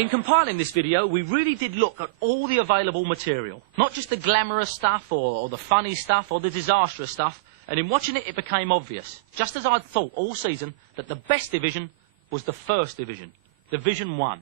In compiling this video, we really did look at all the available material. Not just the glamorous stuff, or the funny stuff, or the disastrous stuff. And in watching it, it became obvious, just as I'd thought all season, that the best division was the First Division, Division 1.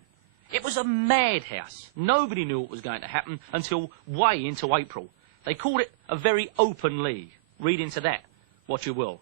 It was a madhouse. Nobody knew what was going to happen until way into April. They called it a very open league. Read into that what you will.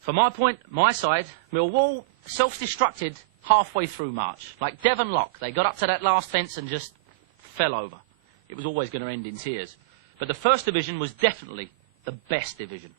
For my point, my side, Millwall self-destructed halfway through March. Like Devon Lock, they got up to that last fence and just fell over. It was always going to end in tears. But the First Division was definitely the best division.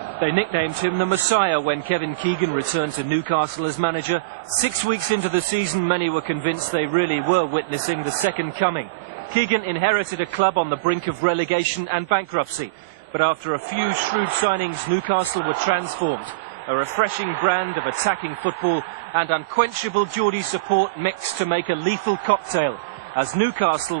They nicknamed him the Messiah when Kevin Keegan returned to Newcastle as manager. 6 weeks into the season, many were convinced they really were witnessing the second coming. Keegan inherited a club on the brink of relegation and bankruptcy. But after a few shrewd signings, Newcastle were transformed. A refreshing brand of attacking football and unquenchable Geordie support mixed to make a lethal cocktail as Newcastle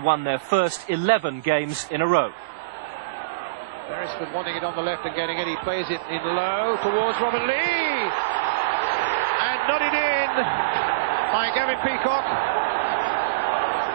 won their first 11 games in a row. Beresford wanting it on the left and getting it. He plays it in low towards Robert Lee. And nodded in by Gavin Peacock.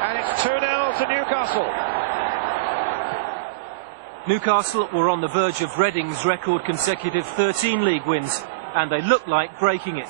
And it's 2-0 to Newcastle. Newcastle were on the verge of Reading's record consecutive 13 league wins, and they looked like breaking it.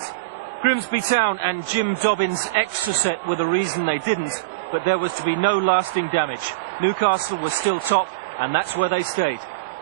Grimsby Town and Jim Dobbins' extra set were the reason they didn't, but there was to be no lasting damage. Newcastle was still top, and that's where they stayed.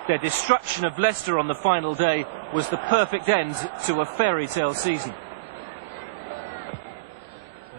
Their destruction of Leicester on the final day was the perfect end to a fairy tale season.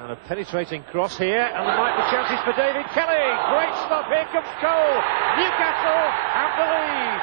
And a penetrating cross here, and there might be chances for David Kelly. Great stuff, here comes Cole. Newcastle have the lead.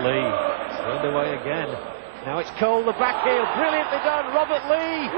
Lee turned away again. Now it's Cole, the back heel, brilliantly done. Robert Lee in.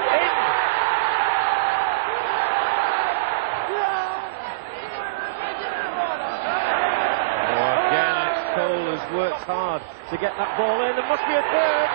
Cole has worked hard to get that ball in. There must be a third.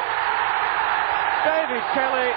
David Kelly.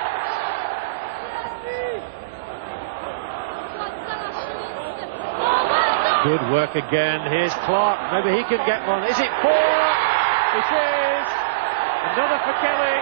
Good work again. Here's Clark. Maybe he can get one. Is it 4? It is. Another for Kelly.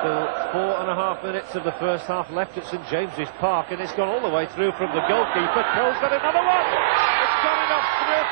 Still 4.5 minutes of the first half left at St James's Park, and it's gone all the way through from the goalkeeper. Cole's got another one. It's coming off Smith.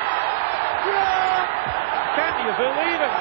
Yeah! Can you believe it?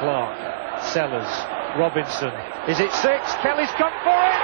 Clark, Sellers, Robinson. Is it 6? Kelly's come for it.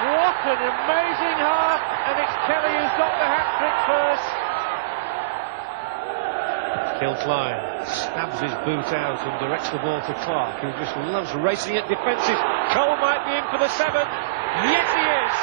What an amazing half, and it's Kelly who's got the hat-trick first. Kilcline stabs his boot out and directs the ball to Clark, who just loves racing at defences. Cole might be in for the 7. Yes, he is.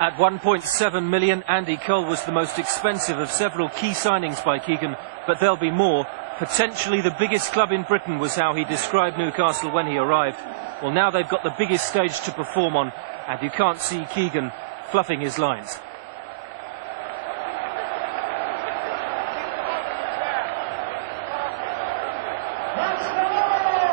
At 1.7 million, Andy Cole was the most expensive of several key signings by Keegan, but there'll be more. Potentially the biggest club in Britain was how he described Newcastle when he arrived. Well, now they've got the biggest stage to perform on, and you can't see Keegan fluffing his lines.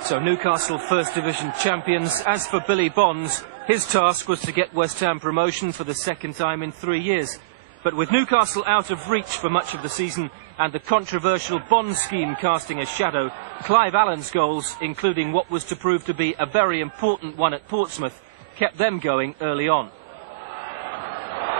So Newcastle First Division champions. As for Billy Bonds, his task was to get West Ham promotion for the second time in 3 years. But with Newcastle out of reach for much of the season and the controversial Bond scheme casting a shadow, Clive Allen's goals, including what was to prove to be a very important one at Portsmouth, kept them going early on.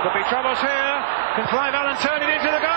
Could be troubles here. Can Clive Allen turn it into the goal?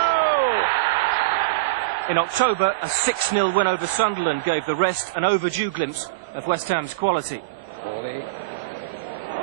In October, a 6-0 win over Sunderland gave the rest an overdue glimpse of West Ham's quality. Crawley,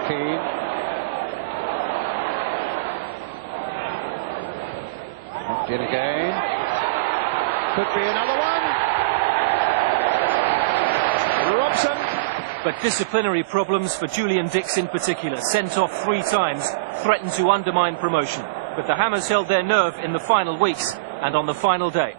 Keane. Did again. Could be another one. Robson. But disciplinary problems for Julian Dix in particular, sent off 3 times, threatened to undermine promotion. But the Hammers held their nerve in the final weeks and on the final day.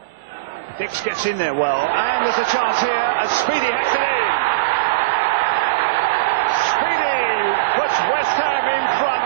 Dix gets in there well, and there's a chance here as Speedy hacks it in. Speedy puts West Ham in front.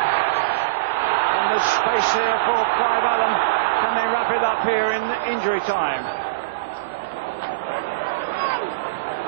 And there's space here for Clive Allen. Can they wrap it up here in injury time?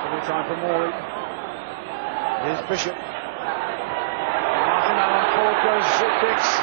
Injury time for Morley. Here's Bishop. Martin Allen forward goes Dix.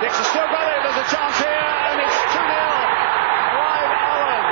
Dixon's still got it. There's a chance here, and it's 2-0. Clive Allen.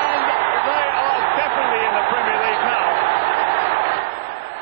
And they are definitely in the Premier League now.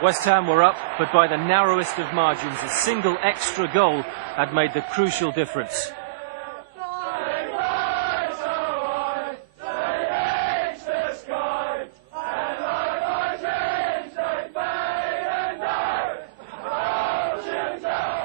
West Ham were up, but by the narrowest of margins. A single extra goal had made the crucial difference.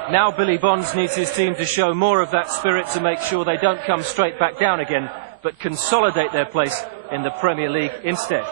Now Billy Bonds needs his team to show more of that spirit to make sure they don't come straight back down again, but consolidate their place in the Premier League instead.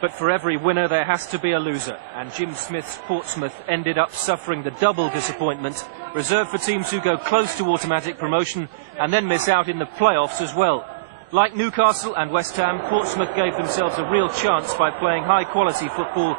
But for every winner there has to be a loser, and Jim Smith's Portsmouth ended up suffering the double disappointment, reserved for teams who go close to automatic promotion and then miss out in the playoffs as well. Like Newcastle and West Ham, Portsmouth gave themselves a real chance by playing high-quality football,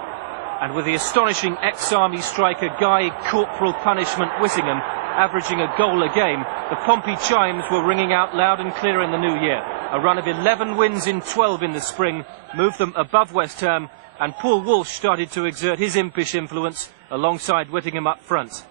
and with the astonishing ex-Army striker Guy Corporal Punishment Whittingham averaging a goal a game, the Pompey chimes were ringing out loud and clear in the new year. A run of 11 wins in 12 in the spring moved them above West Ham, and Paul Walsh started to exert his impish influence alongside Whittingham up front.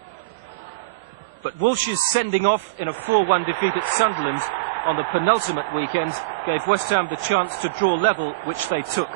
But Walsh's sending off in a 4-1 defeat at Sunderland on the penultimate weekend gave West Ham the chance to draw level, which they took.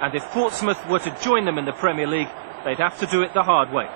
And if Portsmouth were to join them in the Premier League, they'd have to do it the hard way.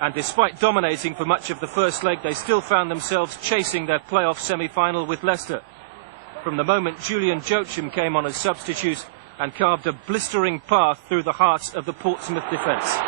And despite dominating for much of the first leg, they still found themselves chasing their playoff semi-final with Leicester. From the moment Julian Joachim came on as substitute and carved a blistering path through the heart of the Portsmouth defence.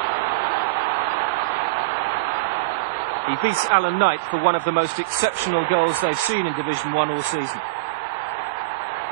He beats Alan Knight for one of the most exceptional goals they've seen in Division 1 all season.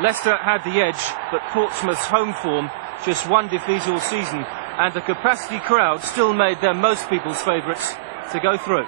Leicester had the edge, but Portsmouth's home form, just one defeat all season, and a capacity crowd still made them most people's favourites to go through.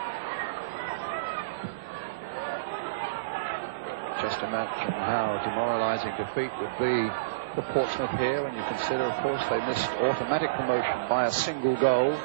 Just imagine how demoralising defeat would be for Portsmouth here when you consider, of course, they missed automatic promotion by a single goal.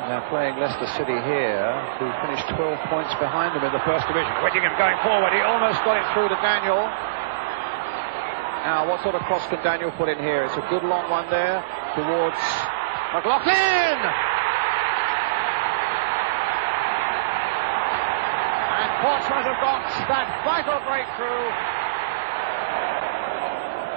And they're playing Leicester City here, who finished 12 points behind them in the first division. Whittingham going forward, he almost got it through to Daniel. Now, what sort of cross can Daniel put in here? It's a good long one there towards McLaughlin! And Portsmouth have got that vital breakthrough.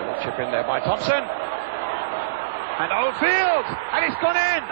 Little chip in there by Thompson. And Oldfield! And it's gone in!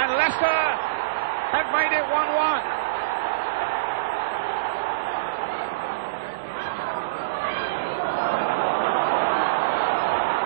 And Leicester have made it 1-1.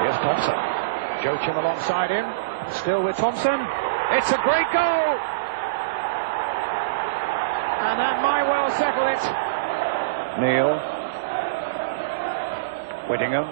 Here's Thompson. Joachim alongside him. Still with Thompson. It's a great goal. And that might well settle it. Neil. Whittingham.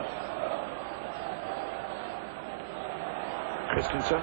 Christensen.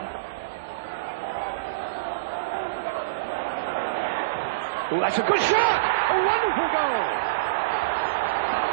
Oh, that's a good shot! A wonderful goal!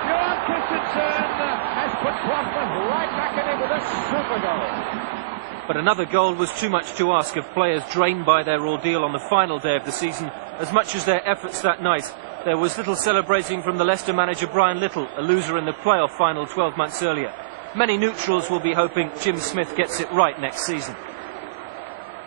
Johan Christensen has put Portsmouth right back in it with a super goal. But another goal was too much to ask of players drained by their ordeal on the final day of the season. As much as their efforts that night, there was little celebrating from the Leicester manager Brian Little, a loser in the playoff final 12 months earlier. Many neutrals will be hoping Jim Smith gets it right next season.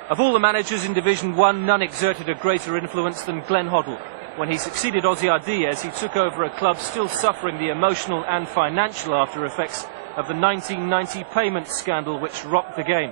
Of all the managers in Division 1, none exerted a greater influence than Glenn Hoddle. When he succeeded Ozzy Diaz, he took over a club still suffering the emotional and financial after effects of the 1990 payment scandal which rocked the game.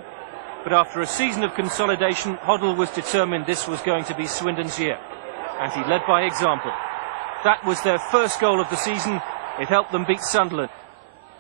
But after a season of consolidation, Hoddle was determined this was going to be Swindon's year. And he led by example. That was their first goal of the season. It helped them beat Sunderland.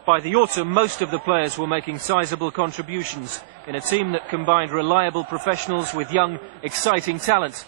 By the autumn, most of the players were making sizable contributions in a team that combined reliable professionals with young, exciting talent.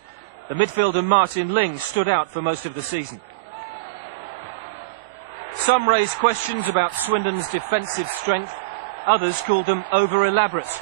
The midfielder Martin Ling stood out for most of the season. Some raised questions about Swindon's defensive strength. Others called them over-elaborate.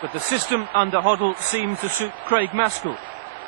But the system under Hoddle seemed to suit Craig Maskell,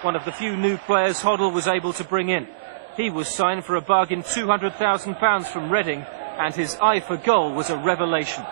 one of the few new players Hoddle was able to bring in. He was signed for a bargain £200,000 from Reading, and his eye for goal was a revelation.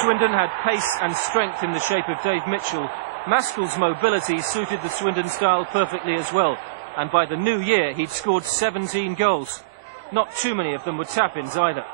Swindon had pace and strength in the shape of Dave Mitchell. Maskell's mobility suited the Swindon style perfectly as well, and by the new year he'd scored 17 goals. Not too many of them were tap-ins either.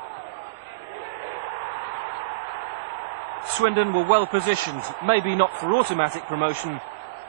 Swindon were well positioned, maybe not for automatic promotion,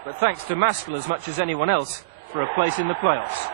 but thanks to Maskell as much as anyone else, for a place in the playoffs.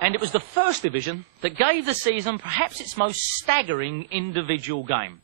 And it was the First Division that gave the season perhaps its most staggering individual game.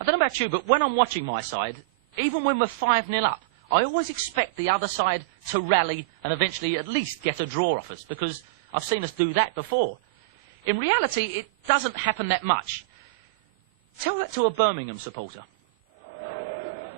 I don't know about you, but when I'm watching my side, even when we're 5-0 up, I always expect the other side to rally and eventually at least get a draw off us, because I've seen us do that before. In reality, it doesn't happen that much. Tell that to a Birmingham supporter.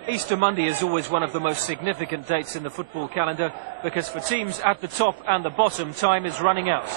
Easter Monday is always one of the most significant dates in the football calendar, because for teams at the top and the bottom, time is running out.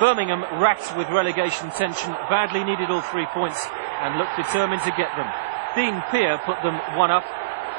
Birmingham, racked with relegation tension, badly needed all 3 points and looked determined to get them. Dean Peer put them one up,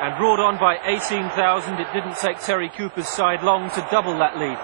and roared on by 18,000, it didn't take Terry Cooper's side long to double that lead.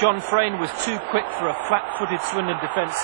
John Frayne was too quick for a flat-footed Swindon defence,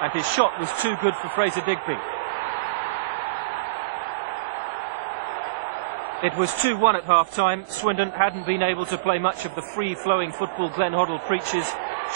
and his shot was too good for Fraser Digby. It was 2-1 at half-time. Swindon hadn't been able to play much of the free-flowing football Glenn Hoddle preaches.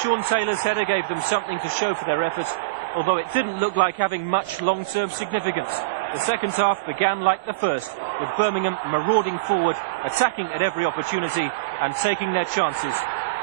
Sean Taylor's header gave them something to show for their effort, although it didn't look like having much long-term significance. The second half began like the first, with Birmingham marauding forward, attacking at every opportunity and taking their chances.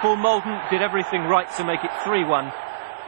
Paul Molden did everything right to make it 3-1,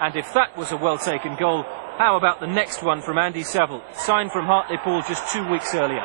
and if that was a well-taken goal, how about the next one from Andy Saville, signed from Hartlepool just 2 weeks earlier.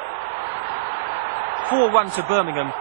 4-1 to Birmingham,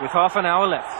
with half an hour left.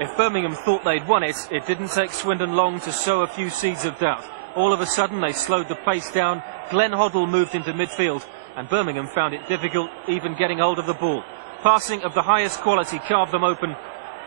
If Birmingham thought they'd won it, it didn't take Swindon long to sow a few seeds of doubt. All of a sudden, they slowed the pace down, Glenn Hoddle moved into midfield, and Birmingham found it difficult even getting hold of the ball. Passing of the highest quality carved them open,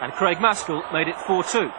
and Craig Maskell made it 4-2.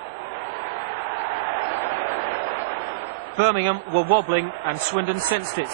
Birmingham were wobbling, and Swindon sensed it.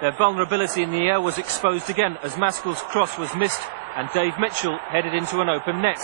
Their vulnerability in the air was exposed again as Maskell's cross was missed and Dave Mitchell headed into an open net.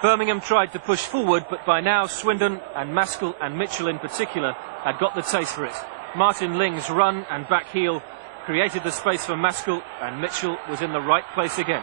Birmingham tried to push forward, but by now Swindon, and Maskell and Mitchell in particular, had got the taste for it. Martin Ling's run and back heel created the space for Maskell, and Mitchell was in the right place again.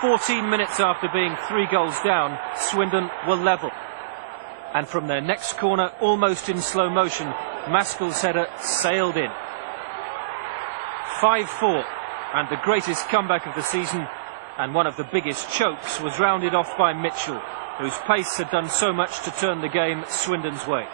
14 minutes after being 3 goals down, Swindon were level. And from their next corner, almost in slow motion, Maskell's header sailed in. 5-4, and the greatest comeback of the season and one of the biggest chokes was rounded off by Mitchell, whose pace had done so much to turn the game Swindon's way.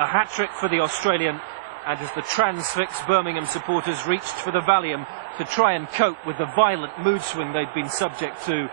A hat-trick for the Australian, and as the transfixed Birmingham supporters reached for the Valium to try and cope with the violent mood swing they'd been subject to,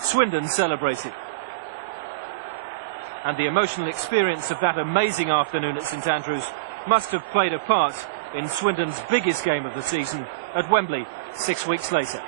Swindon celebrated. And the emotional experience of that amazing afternoon at St Andrews must have played a part in Swindon's biggest game of the season at Wembley 6 weeks later.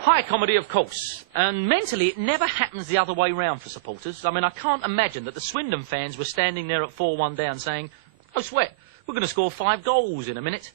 High comedy, of course, and mentally it never happens the other way round for supporters. I mean, I can't imagine that the Swindon fans were standing there at 4-1 down saying, "Oh, sweat, we're going to score 5 goals in a minute."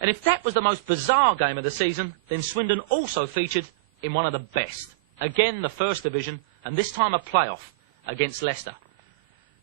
And if that was the most bizarre game of the season, then Swindon also featured in one of the best. Again, the First Division, and this time a playoff against Leicester.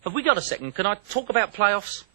Have we got a second? Can I talk about playoffs?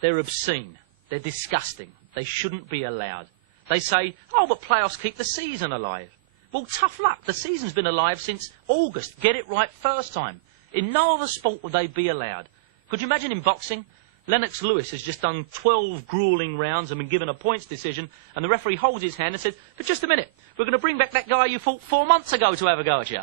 They're obscene. They're disgusting. They shouldn't be allowed. They say, "Oh, but playoffs keep the season alive." Well, tough luck. The season's been alive since August. Get it right first time. In no other sport would they be allowed. Could you imagine in boxing? Lennox Lewis has just done 12 gruelling rounds and been given a points decision, and the referee holds his hand and says, "But just a minute, we're going to bring back that guy you fought 4 months ago to have a go at you."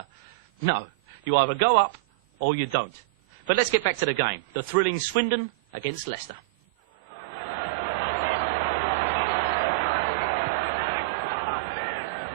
No, you either go up or you don't. But let's get back to the game. The thrilling Swindon against Leicester.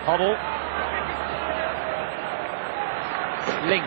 Hoddle. Ling.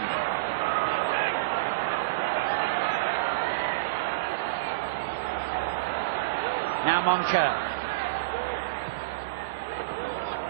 Now Moncur.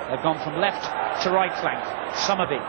They've gone from left to right flank. Summerby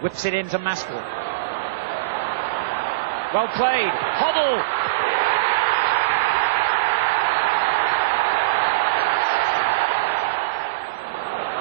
whips it into Maskell. Well played. Hoddle.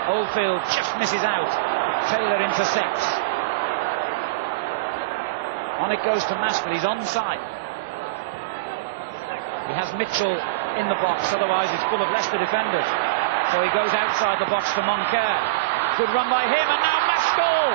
Oldfield just misses out. Taylor intercepts. On it goes to Maskell, he's onside. He has Mitchell in the box, otherwise it's full of Leicester defenders. So he goes outside the box to Moncur. Good run by him, and now Maskell!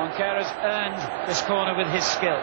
Moncur has earned this corner with his skill.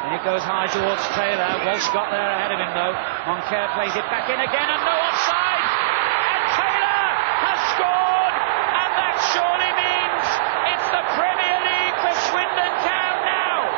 And it goes high towards Taylor. Walsh got there ahead of him though. Moncur plays it back in again and no offside! And Taylor has scored! And that surely means it's the Premier League for Swindon Town now!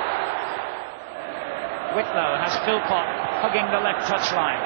Whitlow has Philpott hugging the left touchline.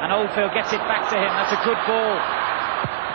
And Oldfield gets it back to him. That's a good ball.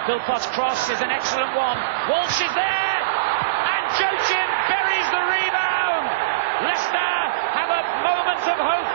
Philpott's cross is an excellent one. Walsh is there! And Joachim buries the rebound! Leicester have a moment of hope.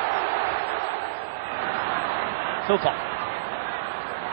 Philpott.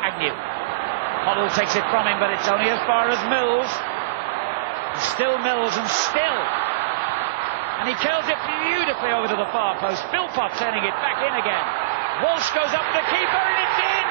Agnew. Hoddle takes it from him, but it's only as far as Mills. Still Mills and still. And he curls it beautifully over to the far post. Philpott turning it back in again. Walsh goes up to the keeper and it's in!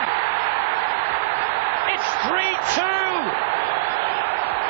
It's 3-2!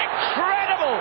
Incredible!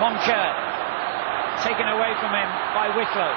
Moncur taken away from him by Whitlow.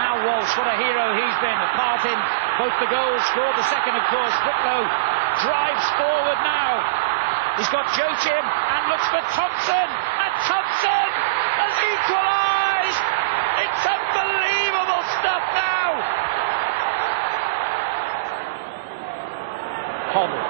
Now Walsh, what a hero he's been, a part in both the goals, scored the second of course. Whitlow drives forward now. He's got Joachim and looks for Thompson, and Thompson has equalised! It's unbelievable stuff now! Hoddle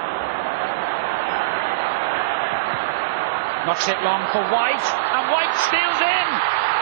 knocks it long for White, and White steals in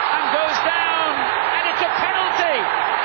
and goes down, and it's a penalty.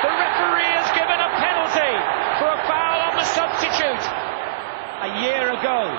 The referee has given a penalty for a foul on the substitute. A year ago,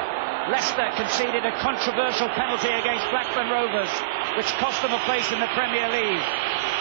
Leicester conceded a controversial penalty against Blackburn Rovers, which cost them a place in the Premier League.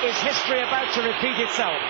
Is history about to repeat itself?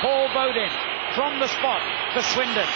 Paul Bodin from the spot for Swindon.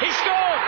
He scored!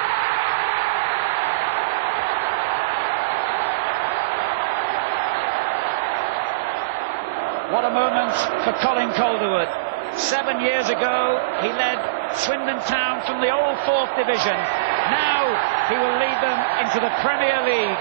What a moment for Colin Calderwood. 7 years ago, he led Swindon Town from the old 4th division. Now, he will lead them into the Premier League.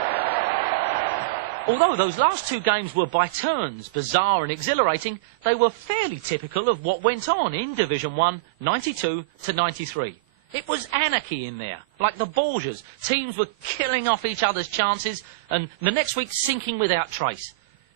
Although those last two games were by turns bizarre and exhilarating, they were fairly typical of what went on in Division 1, 92 to 93. It was anarchy in there, like the Borgias. Teams were killing off each other's chances and the next week sinking without trace.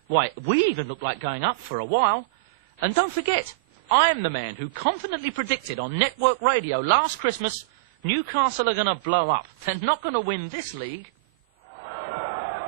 Why, we even looked like going up for a while. And don't forget, I am the man who confidently predicted on network radio last Christmas, Newcastle are going to blow up. They're not going to win this league.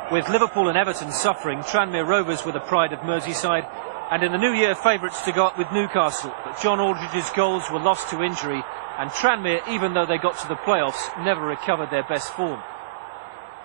With Liverpool and Everton suffering, Tranmere Rovers were the pride of Merseyside, and in the new year favourites to go up with Newcastle. But John Aldridge's goals were lost to injury, and Tranmere, even though they got to the playoffs, never recovered their best form.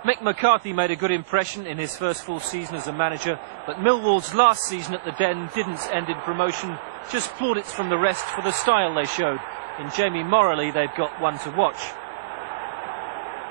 Mick McCarthy made a good impression in his first full season as a manager, but Millwall's last season at the Den didn't end in promotion, just plaudits from the rest for the style they showed. In Jamie Morley, they've got one to watch.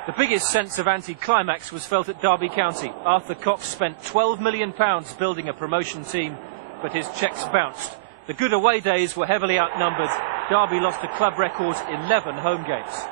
The biggest sense of anti-climax was felt at Derby County. Arthur Cox spent £12 million building a promotion team, but his cheques bounced. The good away days were heavily outnumbered. Derby lost a club record 11 home games.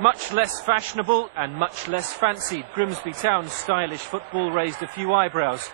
Much less fashionable and much less fancied, Grimsby Town's stylish football raised a few eyebrows.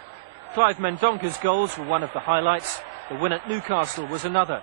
Clive Mendonca's goals were one of the highlights. The win at Newcastle was another.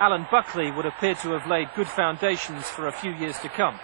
Alan Buckley would appear to have laid good foundations for a few years to come.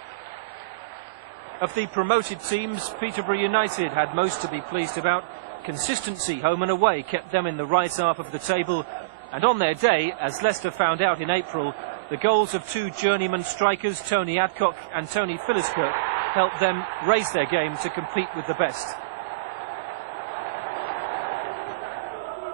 Of the promoted teams, Peterborough United had most to be pleased about. Consistency, home and away, kept them in the right half of the table. And on their day, as Leicester found out in April, the goals of two journeyman strikers, Tony Adcock and Tony Philliskirk, helped them raise their game to compete with the best.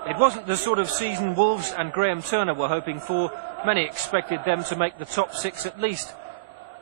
It wasn't the sort of season Wolves and Graham Turner were hoping for. Many expected them to make the top six at least.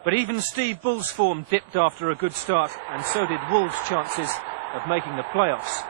But even Steve Bull's form dipped after a good start, and so did Wolves' chances of making the playoffs.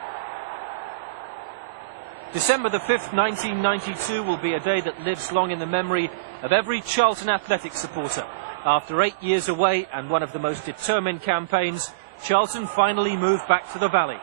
December the 5th, 1992 will be a day that lives long in the memory of every Charlton Athletic supporter. After 8 years away and one of the most determined campaigns, Charlton finally moved back to the Valley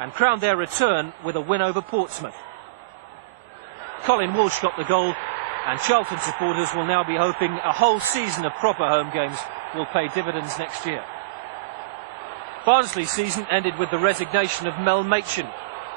and crowned their return with a win over Portsmouth. Colin Walsh got the goal, and Charlton supporters will now be hoping a whole season of proper home games will pay dividends next year. Barnsley's season ended with the resignation of Mel Machin.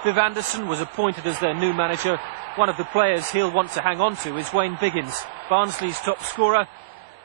Viv Anderson was appointed as their new manager. One of the players he'll want to hang on to is Wayne Biggins, Barnsley's top scorer,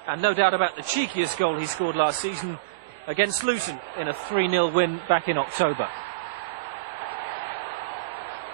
and no doubt about the cheekiest goal he scored last season against Luton in a 3-0 win back in October.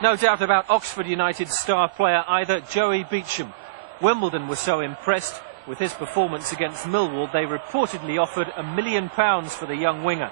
No doubt about Oxford United's star player either, Joey Beecham. Wimbledon was so impressed with his performance against Millwall, they reportedly offered £1 million for the young winger.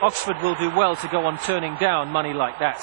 Oxford will do well to go on turning down money like that.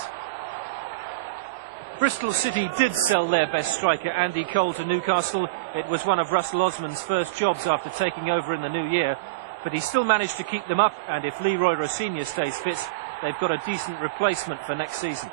Bristol City did sell their best striker, Andy Cole, to Newcastle. It was one of Russell Osman's first jobs after taking over in the new year, but he still managed to keep them up, and if Leroy Rossini stays fit, they've got a decent replacement for next season.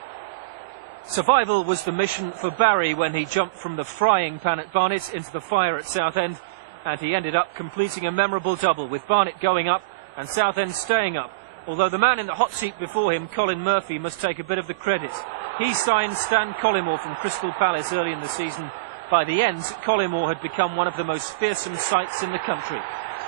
Survival was the mission for Barry when he jumped from the frying pan at Barnet into the fire at Southend, and he ended up completing a memorable double, with Barnet going up and Southend staying up. Although the man in the hot seat before him, Colin Murphy, must take a bit of the credit. He signed Stan Collymore from Crystal Palace early in the season. By the end, Collymore had become one of the most fearsome sights in the country,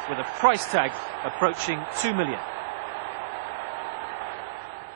with a price tag approaching £2 million.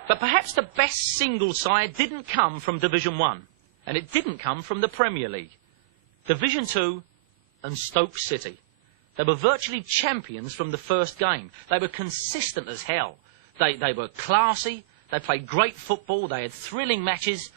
But perhaps the best single side didn't come from Division 1, and it didn't come from the Premier League. Division 2 and Stoke City. They were virtually champions from the first game. They were consistent as hell. They were classy, they played great football, they had thrilling matches,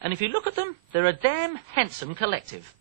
and if you look at them, they're a damn handsome collective.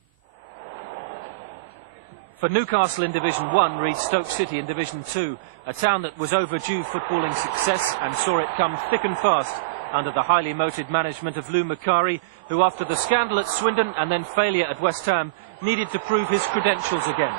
For Newcastle in Division 1 reads Stoke City in Division 2, a town that was overdue footballing success and saw it come thick and fast under the highly moted management of Lou Macari, who after the scandal at Swindon and then failure at West Ham needed to prove his credentials again.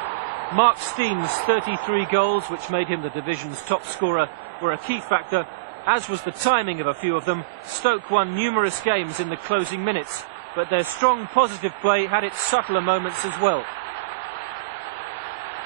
Mark Steen's 33 goals, which made him the division's top scorer, were a key factor, as was the timing of a few of them. Stoke won numerous games in the closing minutes, but their strong positive play had its subtler moments as well.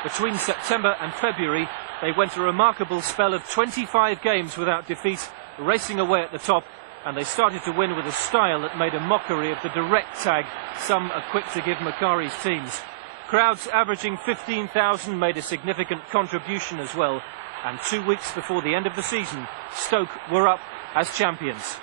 Between September and February, they went a remarkable spell of 25 games without defeat, racing away at the top, and they started to win with a style that made a mockery of the direct tag some are quick to give Macari's teams. Crowds averaging 15,000 made a significant contribution as well, and 2 weeks before the end of the season, Stoke were up as champions.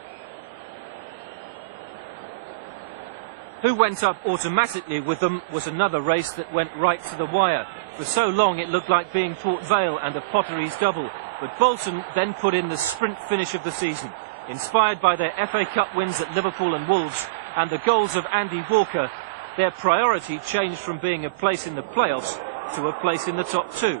Who went up automatically with them was another race that went right to the wire. For so long it looked like being Port Vale and a Potteries double, but Bolton then put in the sprint finish of the season. Inspired by their FA Cup wins at Liverpool and Wolves and the goals of Andy Walker, their priority changed from being a place in the playoffs to a place in the top 2.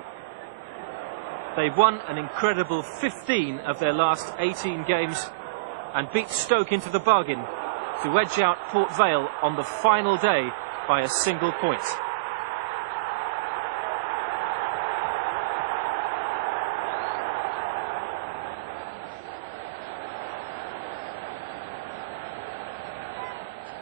They've won an incredible 15 of their last 18 games and beat Stoke into the bargain to edge out Port Vale on the final day by a single point.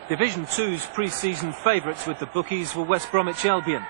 Division 2's pre-season favourites with the bookies were West Bromwich Albion.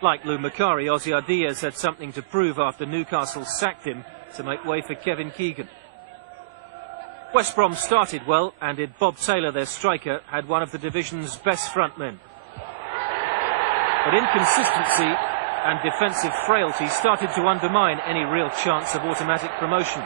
Like Lou Macari, Ozzy Ardiaz had something to prove after Newcastle sacked him to make way for Kevin Keegan. West Brom started well, and Bob Taylor, their striker, had one of the division's best frontmen. But inconsistency and defensive frailty started to undermine any real chance of automatic promotion.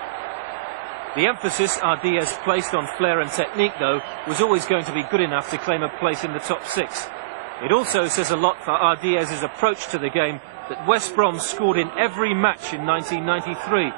The emphasis Ardiaz placed on flair and technique, though, was always going to be good enough to claim a place in the top 6. It also says a lot for Ardiaz's approach to the game that West Brom scored in every match in 1993.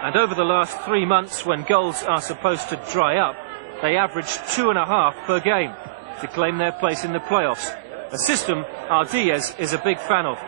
And over the last 3 months, when goals are supposed to dry up, they averaged 2.5 per game to claim their place in the playoffs. A system Ardiaz is a big fan of.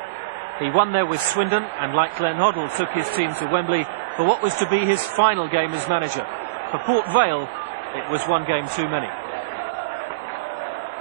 He won there with Swindon, and like Glenn Hoddle, took his team to Wembley for what was to be his final game as manager. For Port Vale, it was one game too many.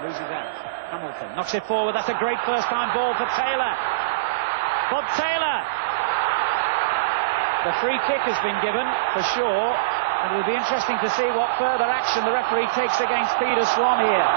Loses out. Hamilton knocks it forward. That's a great first-time ball for Taylor. Bob Taylor. The free kick has been given, for sure, and it will be interesting to see what further action the referee takes against Peter Swan here.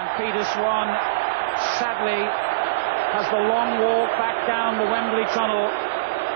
And Peter Swan, sadly, has the long walk back down the Wembley tunnel.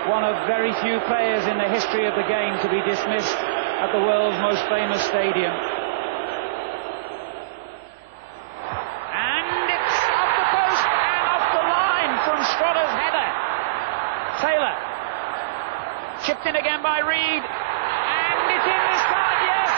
One of very few players in the history of the game to be dismissed at the world's most famous stadium. And it's off the post and off the line from Strotter's header. Taylor. Chipped in again by Reed. And it's in this time, yes!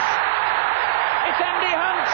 It's Andy Hunt.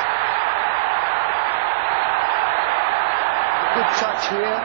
Good touch here.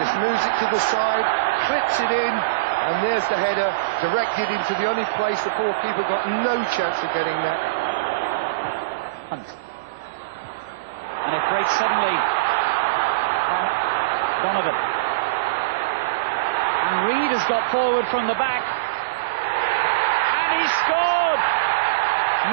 Just moves it to the side, clips it in, and there's the header, directed into the only place the poor keeper got no chance of getting that. Hunt. And it breaks suddenly from Donovan. And Reed has got forward from the back. And he scored!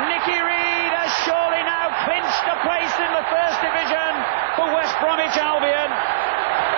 Nicky Reed has surely now clinched a place in the First Division for West Bromwich Albion.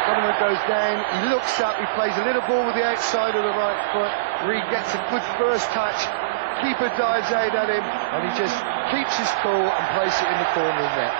Donovan goes down, he looks up, he plays a little ball with the outside of the right foot. Reed gets a good first touch, keeper dives out at him, and he just keeps his cool and places it in the corner of the net.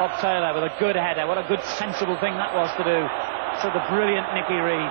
Bob Taylor with a good header. What a good sensible thing that was to do. So the brilliant Nicky Reed.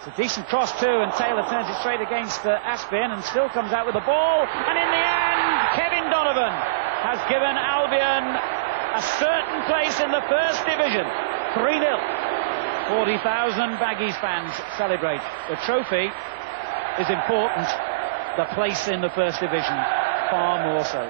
It's a decent cross too, and Taylor turns it straight against Aspin and still comes out with the ball. And in the end, Kevin Donovan has given Albion a certain place in the First Division. 3-0. 40,000 Baggies fans celebrate. The trophy is important. The place in the First Division, far more so.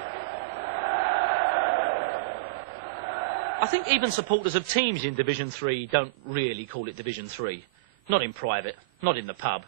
I think even supporters of teams in Division 3 don't really call it Division 3. Not in private, not in the pub.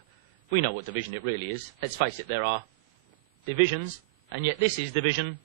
We know what division it really is. Let's face it, there are divisions, and yet this is division.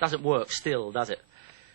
Doesn't work still, does it?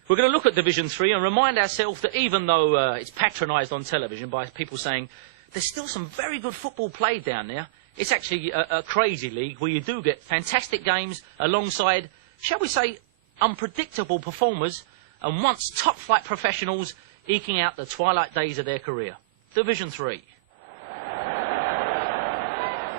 We're going to look at Division 3 and remind ourselves that even though it's patronised on television by people saying there's still some very good football played down there, it's actually a crazy league where you do get fantastic games alongside, shall we say, unpredictable performers and once top-flight professionals eking out the twilight days of their career. Division 3.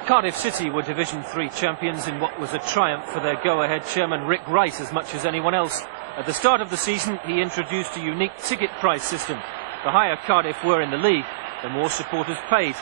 Cardiff City were Division 3 champions in what was a triumph for their go-ahead chairman Rick Wright as much as anyone else. At the start of the season, he introduced a unique ticket price system. The higher Cardiff were in the league, the more supporters paid.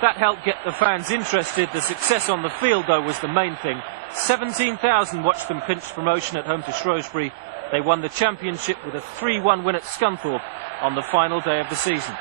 That helped get the fans interested. The success on the field, though, was the main thing. 17,000 watched them pinch promotion at home to Shrewsbury. They won the championship with a 3-1 win at Scunthorpe on the final day of the season.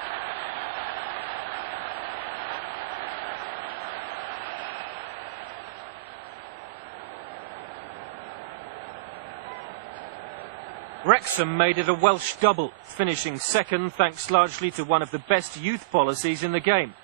Wrexham made it a Welsh double, finishing second thanks largely to one of the best youth policies in the game.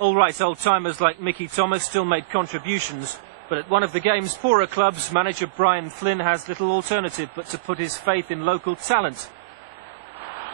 All right, old-timers like Mickey Thomas still made contributions, but at one of the game's poorer clubs, manager Brian Flynn has little alternative but to put his faith in local talent.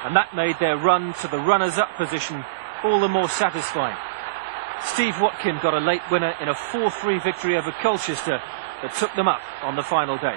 And that made their run to the runners-up position all the more satisfying. Steve Watkin got a late winner in a 4-3 victory over Colchester that took them up on the final day.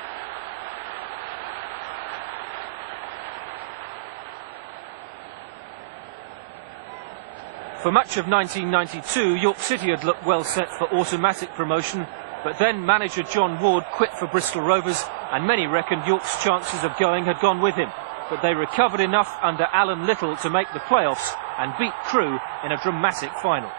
For much of 1992, York City had looked well set for automatic promotion, but then manager John Ward quit for Bristol Rovers, and many reckoned York's chances of going had gone with him. But they recovered enough under Alan Little to make the playoffs and beat Crewe in a dramatic final.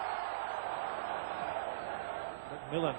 McMillan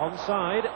onside.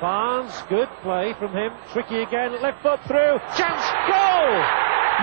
Barnes, good play from him. Tricky again, left foot through. Chance, goal!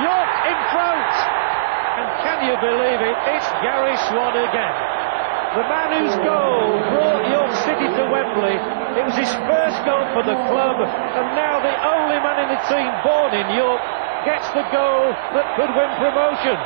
York in front! And can you believe it? It's Gary Swan again. The man whose goal brought York City to Wembley. It was his first goal for the club, and now the only man in the team born in York gets the goal that could win promotion.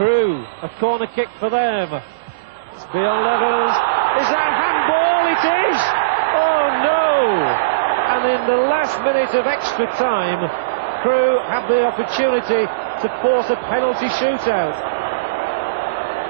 Crewe, a corner kick for them. It's beyond levels. Is that handball? It is! Oh no! And in the last minute of extra time, Crewe have the opportunity to force a penalty shootout.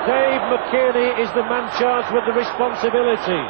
Dave McKierney is the man charged with the responsibility.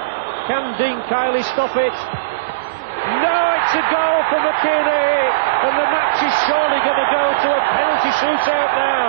Can Dean Kiley stop it? No, it's a goal for McKierney, and the match is surely going to go to a penalty shootout now.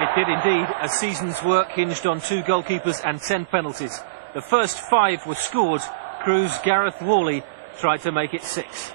It did indeed. A season's work hinged on 2 goalkeepers and 10 penalties. The first 5 were scored. Crewe's Gareth Worley tried to make it 6.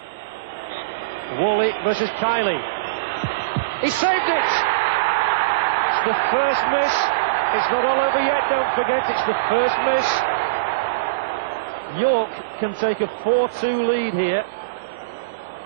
Worley versus Kiley. He saved it! It's the first miss It's not all over yet, don't forget, it's the first miss. York can take a 4-2 lead here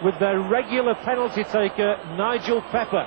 with their regular penalty taker, Nigel Pepper.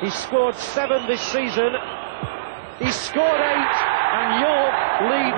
He's scored 7 this season. He's scored 8, and York lead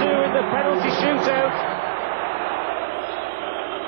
4-2 in the penalty shootout.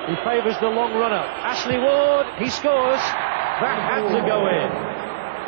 He favours the long runner. Ashley Ward, he scores. That had to go in.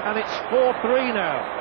And it's 4-3 now.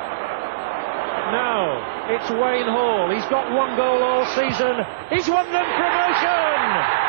Now, it's Wayne Hall. He's got 1 goal all season. He's won them promotion!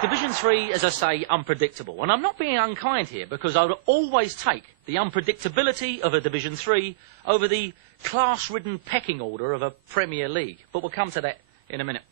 Division 3, as I say, unpredictable. And I'm not being unkind here, because I would always take the unpredictability of a Division 3 over the class-ridden pecking order of a Premier League. But we'll come to that in a minute.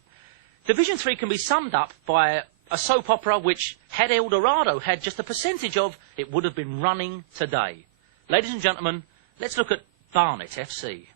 Division 3 can be summed up by a soap opera which, had El Dorado had just a percentage of, it would have been running today. Ladies and gentlemen, let's look at Barnet FC.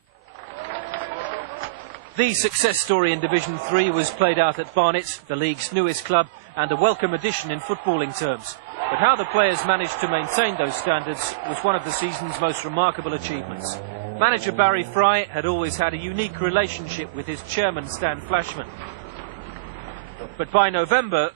The success story in Division 3 was played out at Barnet, the league's newest club, and a welcome addition in footballing terms. But how the players managed to maintain those standards was one of the season's most remarkable achievements. Manager Barry Fry had always had a unique relationship with his chairman Stan Flashman. But by November,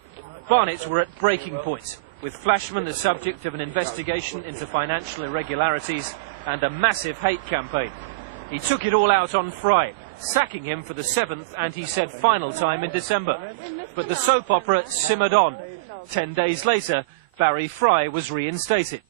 Barnet were at breaking point, with Flashman the subject of an investigation into financial irregularities and a massive hate campaign. He took it all out on Fry, sacking him for the 7th and, he said, final time in December. But the soap opera simmered on. 10 days later, Barry Fry was reinstated.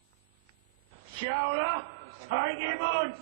Showler, take him on!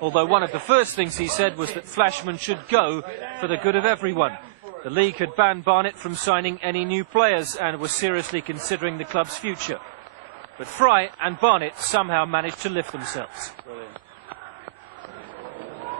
Although one of the first things he said was that Flashman should go for the good of everyone. The league had banned Barnet from signing any new players and was seriously considering the club's future. But Fry and Barnet somehow managed to lift themselves.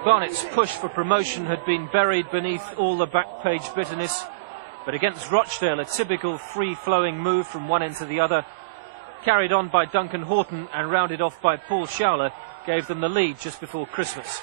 Barnet's push for promotion had been buried beneath all the back-page bitterness, but against Rochdale, a typical free-flowing move from one end to the other, carried on by Duncan Horton and rounded off by Paul Showler, gave them the lead just before Christmas.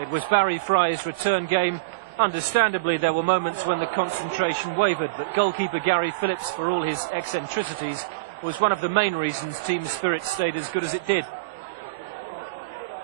It was Barry Fry's return game. Understandably, there were moments when the concentration wavered, but goalkeeper Gary Phillips, for all his eccentricities, was one of the main reasons team spirit stayed as good as it did.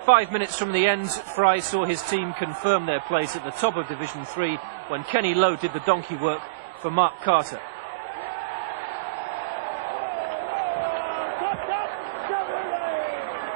5 minutes from the end, Fry saw his team confirm their place at the top of Division 3 when Kenny Lowe did the donkey work for Mark Carter.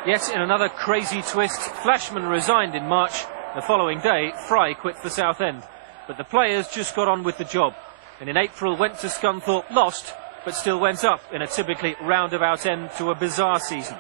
Yet, in another crazy twist, Flashman resigned in March. The following day, Fry quit for Southend. But the players just got on with the job. And in April went to Scunthorpe, lost, but still went up in a typically roundabout end to a bizarre season.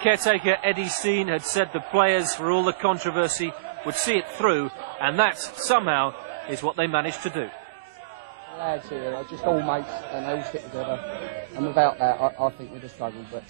Caretaker Eddie Steen had said the players, for all the controversy, would see it through, and that, somehow, is what they managed to do. The lads here are just all mates, and they all stick together, and without that, I think we'd have struggled. But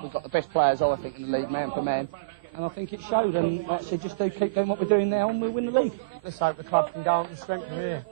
we've got the best players, I think, in the league, man for man, and I think it showed, and like I said, just keep doing what we're doing now, and we'll win the league. Let's hope the club can go on to strength from here.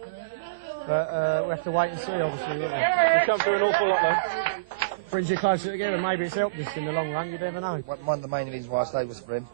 But we have to wait and see, obviously, won't we? We've come through an awful lot, though. Brings you closer together. Maybe it's helped us in the long run. You never know. One of the main reasons why I stayed was for him,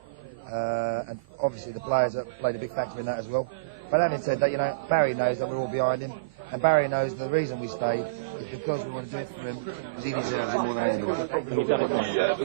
and obviously the players have played a big factor in that as well. But having said that, you know, Barry knows that we're all behind him, and Barry knows the reason we stayed is because we want to do it for him, because he deserves it more than anyone. We've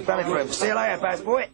done it for him. See you later, bad boy.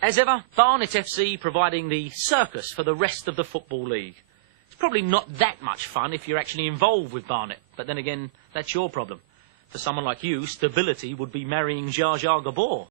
As ever, Barnet FC providing the circus for the rest of the Football League. It's probably not that much fun if you're actually involved with Barnet, but then again, that's your problem. For someone like you, stability would be marrying Jar Jar Gabor.